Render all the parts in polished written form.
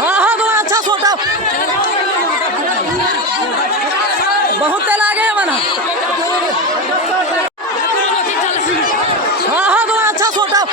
हाँ हाँ तुम्हारा अच्छा सोटा बहुत तेल आ गया मना। हाँ हाँ तुम्हारा अच्छा सोटा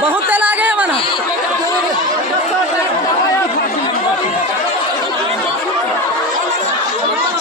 बहुत तेल आ गया मना।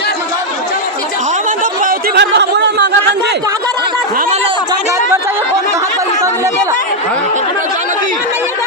हाँ मतलब पैती भर हम बोला मांगा जी। हाँ मतलब गाड़ी भर चाहिए कौन कहाँ पर मिलेगा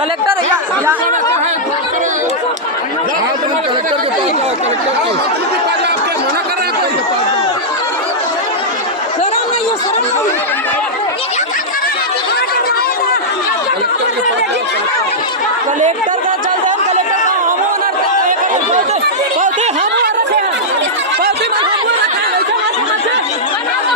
कलेक्टर या कलेक्टर के पास आपके मना कर रहे हैं कोई शर्म नहीं है शर्म नहीं कलेक्टर का